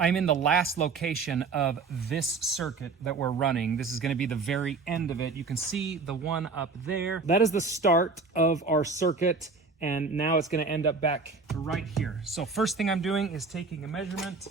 I'm in the last location of this circuit that we're running. This is going to be the very end of it. You can see the one up there. That is the start of our circuit, and now it's going to end up back right here. So first thing I'm doing is taking a measurement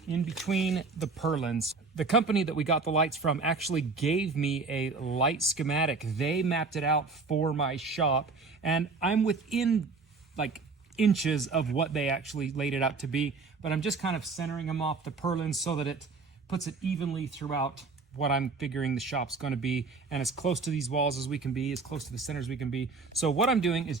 in between the purlins. The company that we got the lights from actually gave me a light schematic. They mapped it out for my shop, and I'm within like inches of what they actually laid it out to be, but I'm just kind of centering them off the purlins so that it puts it evenly throughout what I'm figuring the shop's going to be, and as close to these walls as we can be, as close to the center as we can be. So what I'm doing is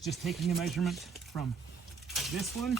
just taking a measurement from this one,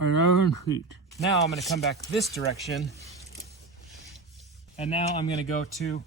11 feet. Now I'm going to come back this direction, and now I'm going to go to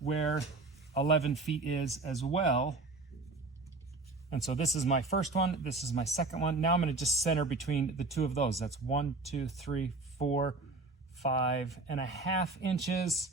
where 11 feet is as well. And so this is my first one, this is my second one. Now I'm going to just center between the two of those. That's 1, 2, 3, 4, 5.5 inches.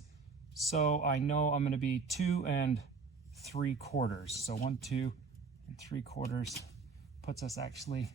So I know I'm going to be 2 3/4. So 1, 2 3/4 puts us actually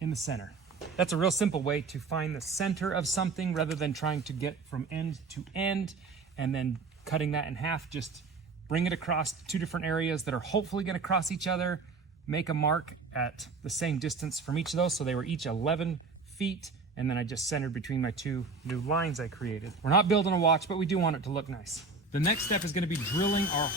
in the center. That's a real simple way to find the center of something rather than trying to get from end to end and then cutting that in half. Just bring it across two different areas that are hopefully going to cross each other, make a mark at the same distance from each of those. So they were each 11 feet, and then I just centered between my two new lines I created. We're not building a watch, but we do want it to look nice. The next step is going to be drilling our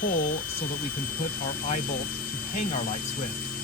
hole so that we can put our eye bolt to hang our lights with.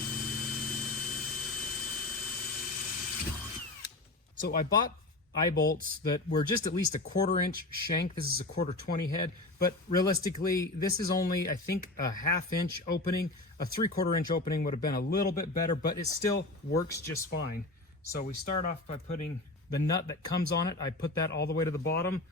So I bought eye bolts that were just at least a 1/4 inch shank. This is a 1/4 head, but realistically, this is only, I think, a 1/2 inch opening. A 3/4 inch opening would have been a little bit better, but it still works just fine. So we start off by putting the nut that comes on it. I put that all the way to the bottom.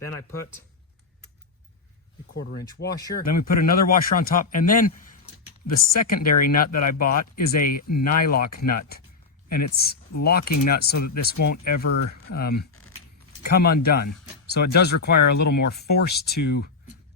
Then I put a 1/4 inch washer. Then we put another washer on top. And then the secondary nut that I bought is a nylock nut. And it's locking nut so that this won't ever come undone. So it does require a little more force to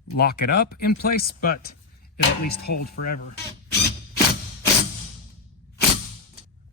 lock it up in place, but it'll at least hold forever.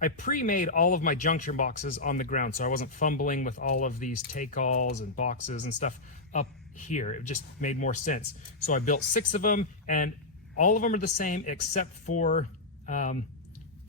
I pre-made all of my junction boxes on the ground, so I wasn't fumbling with all of these take-alls and boxes and stuff up here. It just made more sense. So I built 6 of them, and all of them are the same except for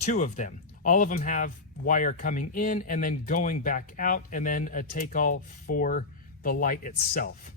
2 of them. All of them have wire coming in and then going back out, and then a take-all for the light itself.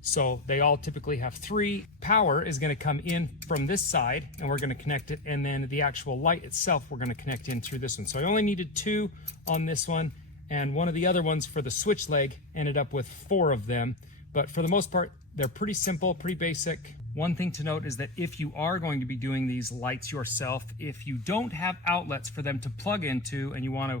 So they all typically have 3. Power is going to come in from this side, and we're going to connect it, and then the actual light itself we're going to connect in through this one. So I only needed 2 on this one, and one of the other ones for the switch leg ended up with 4 of them. But for the most part, they're pretty simple, pretty basic. One thing to note is that if you are going to be doing these lights yourself, if you don't have outlets for them to plug into and you want to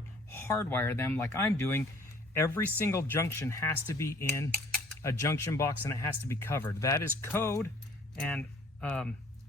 hardwire them like I'm doing, every single junction has to be in a junction box and it has to be covered. That is code, and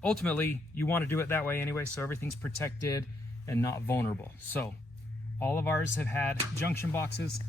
ultimately you want to do it that way anyway, so everything's protected and not vulnerable. So all of ours have had junction boxes,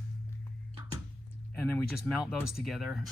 and then we just mount those together.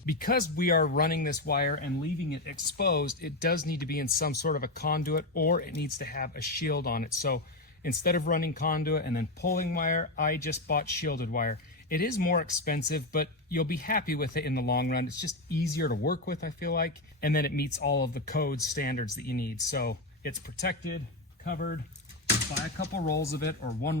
Because we are running this wire and leaving it exposed, it does need to be in some sort of a conduit, or it needs to have a shield on it. So instead of running conduit and then pulling wire, I just bought shielded wire. It is more expensive, but you'll be happy with it in the long run. It's just easier to work with, I feel like, and then it meets all of the code standards that you need. So it's protected, covered. Buy a couple rolls of it or 1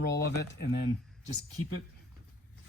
roll of it, and then just keep it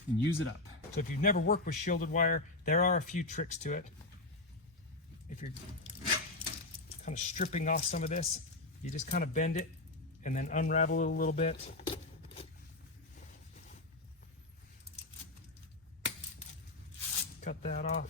and use it up. So if you've never worked with shielded wire, there are a few tricks to it. If you're kind of stripping off some of this, you just kind of bend it and then unravel it a little bit. Cut that off.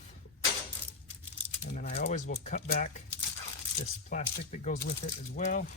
And then I always will cut back this plastic that goes with it as well.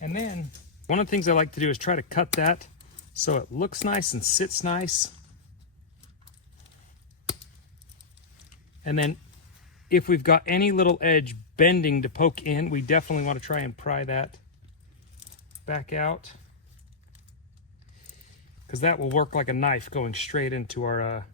And then one of the things I like to do is try to cut that so it looks nice and sits nice. And then if we've got any little edge bending to poke in, we definitely want to try and pry that back out, because that will work like a knife going straight into our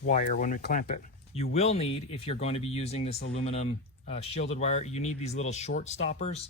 wire when we clamp it. You will need, if you're going to be using this aluminum shielded wire, you need these little short stoppers.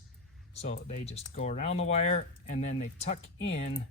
So they just go around the wire and then they tuck in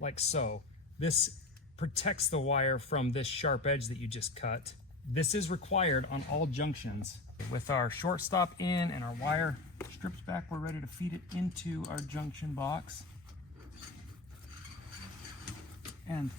like so. This protects the wire from this sharp edge that you just cut. This is required on all junctions. With our short stop in and our wire stripped back, we're ready to feed it into our junction box. And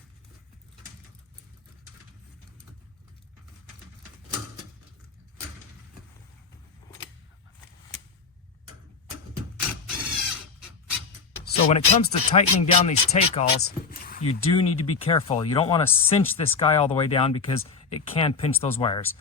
so when it comes to tightening down these take-alls, you do need to be careful. You don't want to cinch this guy all the way down because it can pinch those wires.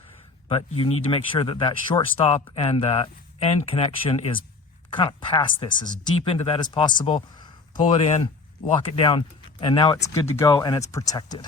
But you need to make sure that that short stop and the end connection is kind of past this, as deep into that as possible. Pull it in, lock it down, and now it's good to go and it's protected.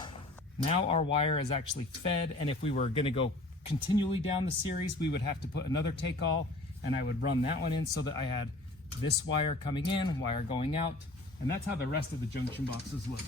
Now our wire is actually fed, and if we were going to go continually down the series, we would have to put another take-all, and I would run that one in so that I had this wire coming in, wire going out, and that's how the rest of the junction boxes look.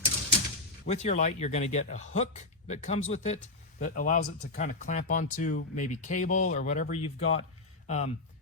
With your light, you're going to get a hook that comes with it that allows it to kind of clamp onto maybe cable or whatever you've got.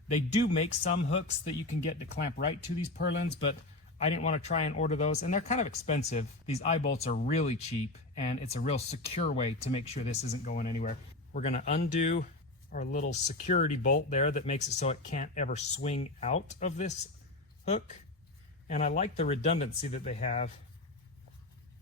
They do make some hooks that you can get to clamp right to these purlins, but I didn't want to try and order those, and they're kind of expensive. These eye bolts are really cheap, and it's a real secure way to make sure this isn't going anywhere. We're going to undo our little security bolt there that makes it so it can't ever swing out of this hook. And I like the redundancy that they have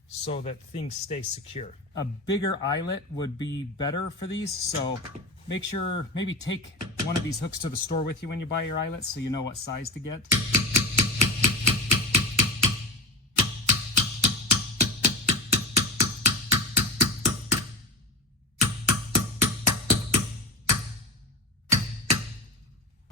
so that things stay secure. A bigger eyelet would be better for these, so make sure, maybe take one of these hooks to the store with you when you buy your eyelets so you know what size to get.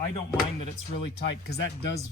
I don't mind that it's really tight because that does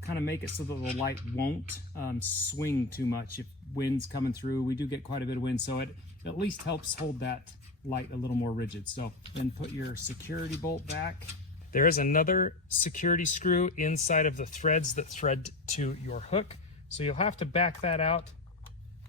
kind of make it so that the light won't swing too much if wind's coming through. We do get quite a bit of wind, so it at least helps hold that light a little more rigid. So then put your security bolt back. There is another security screw inside of the threads that thread to your hook, so you'll have to back that out,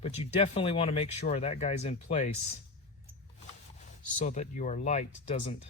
but you definitely want to make sure that guy's in place so that your light doesn't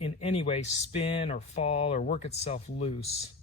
in any way spin or fall or work itself loose.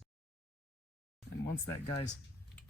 And once that guy's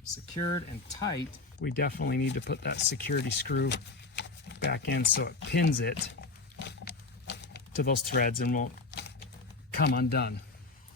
secured and tight, we definitely need to put that security screw back in so it pins it to those threads and won't come undone.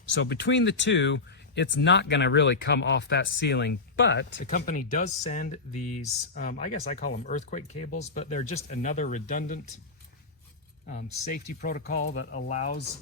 So between the two, it's not going to really come off that ceiling, but the company does send these, I guess I call them earthquake cables, but they're just another redundant safety protocol that allows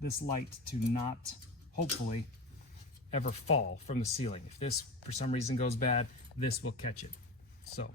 this light to not, hopefully, ever fall from the ceiling. If this for some reason goes bad, this will catch it. So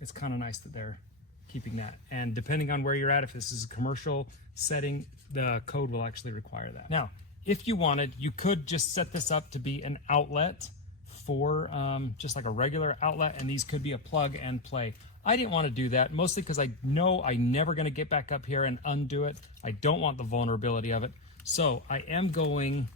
it's kind of nice that they're keeping that. And depending on where you're at, if this is a commercial setting, the code will actually require that. Now, if you wanted, you could just set this up to be an outlet for just like a regular outlet, and these could be a plug and play. I didn't want to do that, mostly because I know I'm never going to get back up here and undo it. I don't want the vulnerability of it. So I am going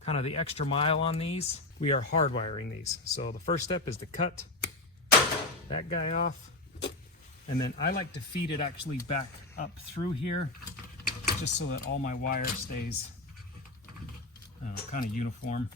kind of the extra mile on these. We are hardwiring these. So the first step is to cut that guy off. And then I like to feed it actually back up through here, just so that all my wire stays kind of uniform.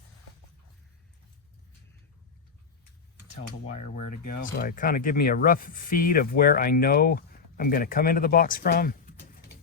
Tell the wire where to go. So I kind of give me a rough feed of where I know I'm going to come into the box from.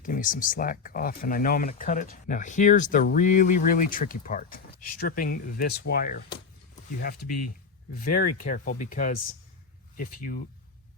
Give me some slack off and I know I'm going to cut it. Now here's the really, really tricky part. Stripping this wire. You have to be very careful because if you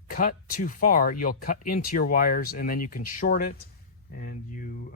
cut too far, you'll cut into your wires and then you can short it and you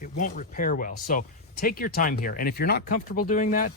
it won't repair well. So take your time here, and if you're not comfortable doing that,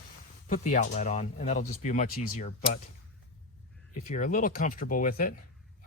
put the outlet on and that'll just be much easier. But if you're a little comfortable with it,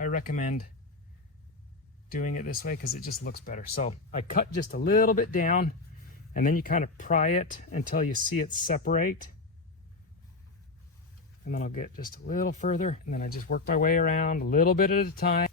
I recommend doing it this way because it just looks better. So I cut just a little bit down and then you kind of pry it until you see it separate. And then I'll get just a little further and then I just work my way around a little bit at a time.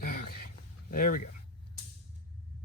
Okay, there we go.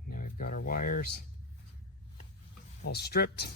Now we've got our wires all stripped,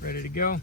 ready to go.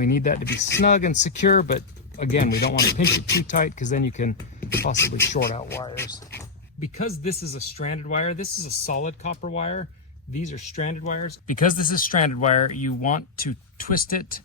We need that to be snug and secure, but again, we don't want to pinch it too tight because then you can possibly short out wires. Because this is a stranded wire, this is a solid copper wire. These are stranded wires. Because this is stranded wire, you want to twist it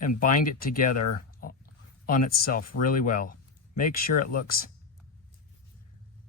and bind it together on itself really well. Make sure it looks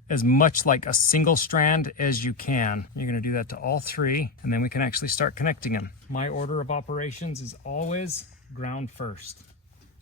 as much like a single strand as you can. You're gonna do that to all three, and then we can actually start connecting them. My order of operations is always ground first.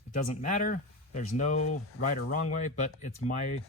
It doesn't matter, there's no right or wrong way, but it's my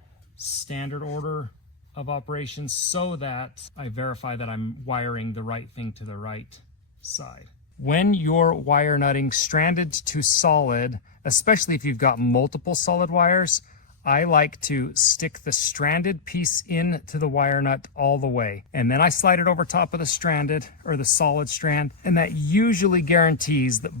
standard order of operations so that I verify that I'm wiring the right thing to the right side. When you're wire nutting stranded to solid, especially if you've got multiple solid wires, I like to stick the stranded piece into the wire nut all the way. And then I slide it over top of the stranded or the solid strand. And that usually guarantees that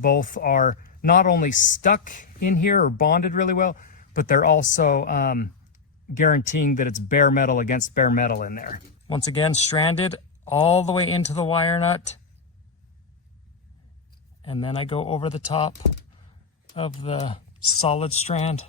both are not only stuck in here or bonded really well, but they're also guaranteeing that it's bare metal against bare metal in there. Once again, stranded all the way into the wire nut. And then I go over the top of the solid strand.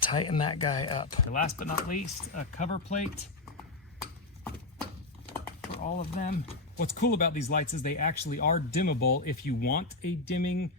Tighten that guy up. Last but not least, a cover plate for all of them. What's cool about these lights is they actually are dimmable if you want a dimming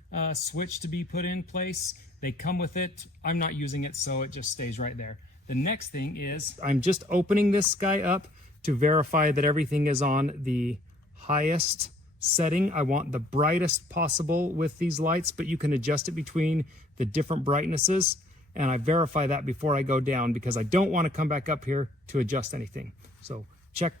switch to be put in place. They come with it. I'm not using it, so it just stays right there. The next thing is I'm just opening this guy up to verify that everything is on the highest setting. I want the brightest possible with these lights, but you can adjust it between the different brightnesses. And I verify that before I go down because I don't want to come back up here to adjust anything. So check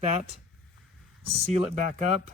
that, seal it back up,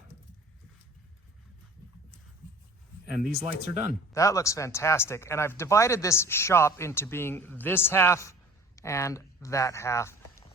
and these lights are done. That looks fantastic. And I've divided this shop into being this half and that half.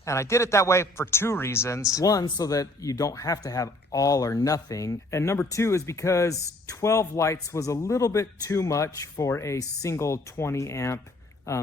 And I did it that way for two reasons. One, so that you don't have to have all or nothing. And number two is because 12 lights was a little bit too much for a single 20 amp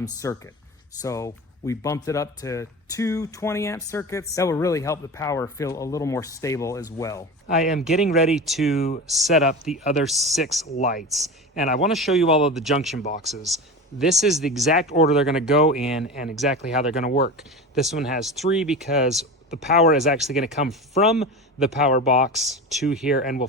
circuit. So we bumped it up to two 20 amp circuits. That will really help the power feel a little more stable as well. I am getting ready to set up the other 6 lights, and I want to show you all of the junction boxes. This is the exact order they're going to go in and exactly how they're going to work. This one has 3 because the power is actually going to come from the power box to here and will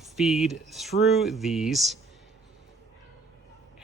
feed through these.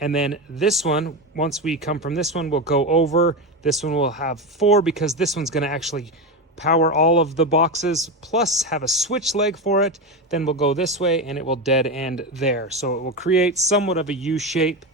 And then this one, once we come from this one, we'll go over. This one will have 4 because this one's going to actually power all of the boxes, plus have a switch leg for it. Then we'll go this way and it will dead end there. So it will create somewhat of a U shape,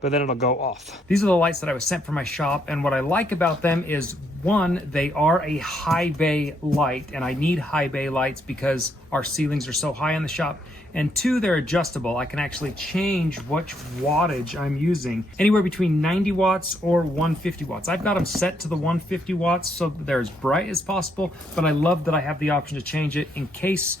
but then it'll go off. These are the lights that I was sent from my shop, and what I like about them is, one, they are a high bay light, and I need high bay lights because our ceilings are so high in the shop. And 2, they're adjustable. I can actually change which wattage I'm using, anywhere between 90 watts or 150 watts. I've got them set to the 150 watts so that they're as bright as possible, but I love that I have the option to change it in case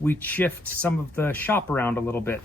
we shift some of the shop around a little bit.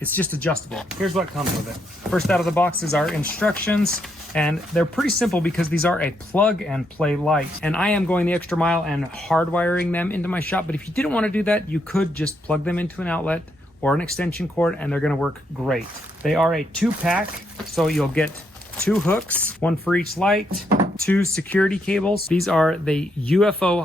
It's just adjustable. Here's what comes with it. First out of the box is our instructions, and they're pretty simple because these are a plug and play light. And I am going the extra mile and hardwiring them into my shop, but if you didn't want to do that, you could just plug them into an outlet or an extension cord and they're going to work great. They are a 2-pack, so you'll get 2 hooks, 1 for each light, 2 security cables. These are the UFO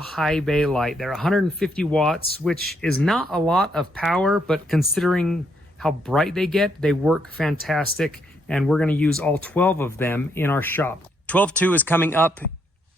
high bay light. They're 150 watts, which is not a lot of power, but considering how bright they get, they work fantastic, and we're going to use all 12 of them in our shop. 12-2 is coming up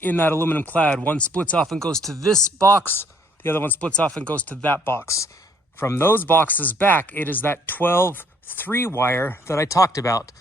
in that aluminum clad. One splits off and goes to this box, the other one splits off and goes to that box. From those boxes back, it is that 12-3 wire that I talked about,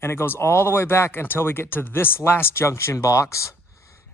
and it goes all the way back until we get to this last junction box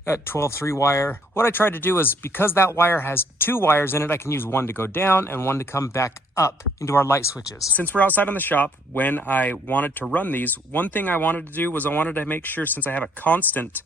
at 12-3 wire. What I tried to do is, because that wire has 2 wires in it, I can use one to go down and one to come back up into our light switches. Since we're outside on the shop, when I wanted to run these, one thing I wanted to do was I wanted to make sure, since I have a constant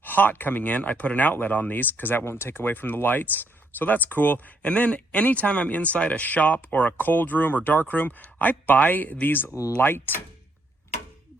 hot coming in, I put an outlet on these because that won't take away from the lights. So that's cool. And then anytime I'm inside a shop or a cold room or dark room, I buy these light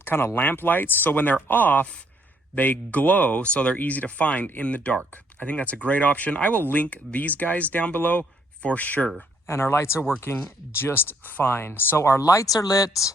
kind of lamp lights. So when they're off, they glow, so they're easy to find in the dark. I think that's a great option. I will link these guys down below for sure. And our lights are working just fine. So our lights are lit,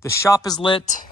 the shop is lit.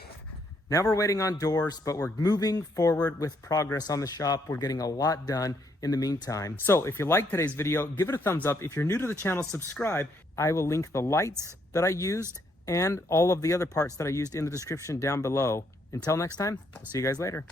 Now we're waiting on doors, but we're moving forward with progress on the shop. We're getting a lot done in the meantime. So if you liked today's video, give it a thumbs up. If you're new to the channel, subscribe. I will link the lights that I used and all of the other parts that I used in the description down below. Until next time, I'll see you guys later.